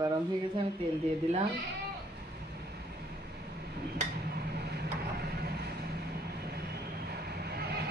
গরম হয়ে গেছে, আমি তেল দিয়ে দিলাম।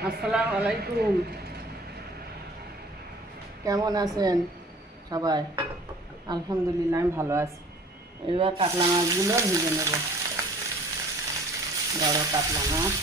আসসালামু আলাইকুম, কেমন আছেন সবাই? আলহামদুলিল্লাহ আমি ভালো আছি। এবার কাতলা মাছগুলো ভেজে নেব। বড় কাতলা মাছ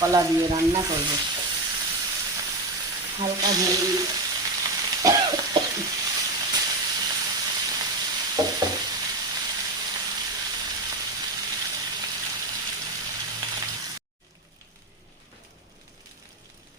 কলা দিয়ে রান্না করব, হালকা ভেজে।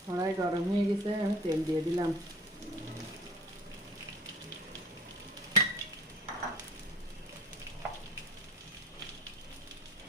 কড়াই গরম হয়ে গেছে, আমি তেল দিয়ে দিলাম।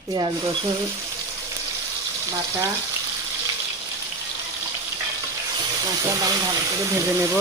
পেঁয়াজ রসুন বাটা মশলা আমি ভালো করে ভেজে নেব।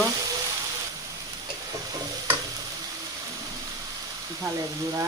ঝালের গুঁড়া,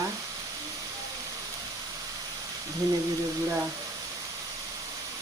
ধনে জিরে গুঁড়া,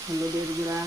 হলুদের গুঁড়া,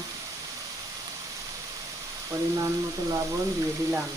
পরিমাণ মতো লবণ দিয়ে দিলাম।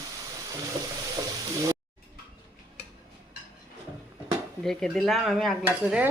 ঢেকে দিলাম আমি আগলা করে।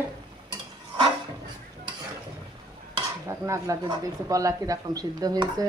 ঢাকনা আগলা করে দেখছি কলা কীরকম সিদ্ধ হয়েছে।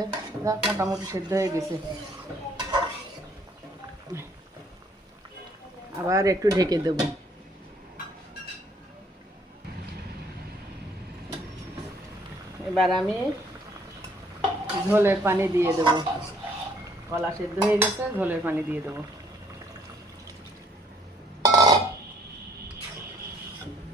মোটামুটি সিদ্ধ হয়ে গেছে, আবার একটু ঢেকে দেব। এবার আমি ঝোলের পানি দিয়ে দেব। কলা সিদ্ধ হয়ে গেছে, ঝোলের পানি দিয়ে দেব।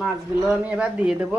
মাছগুলো আমি এবার দিয়ে দেব।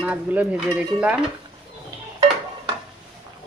মাছগুলো ভেজে রেখেছিলাম,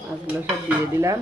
মাছগুলো সব দিয়ে দিলাম।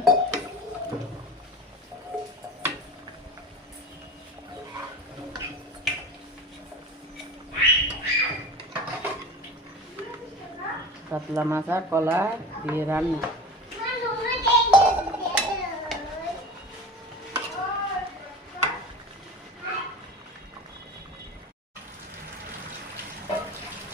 কাতলা মাছ আর কলা দিয়ে রান্না।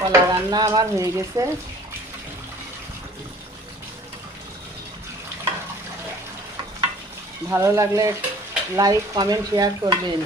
কলা রান্না আমার হয়ে গেছে। ভালো লাগলে লাইক কমেন্ট শেয়ার করবেন।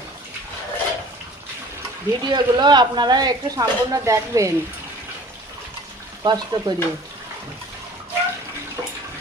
ভিডিওগুলো আপনারা একটু সম্পূর্ণ দেখবেন, কষ্ট করে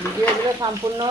ভিডিওগুলো সম্পূর্ণ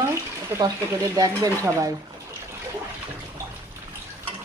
একটু কষ্ট করে দেখবেন সবাই।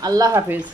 আল্লাহ হাফেজ।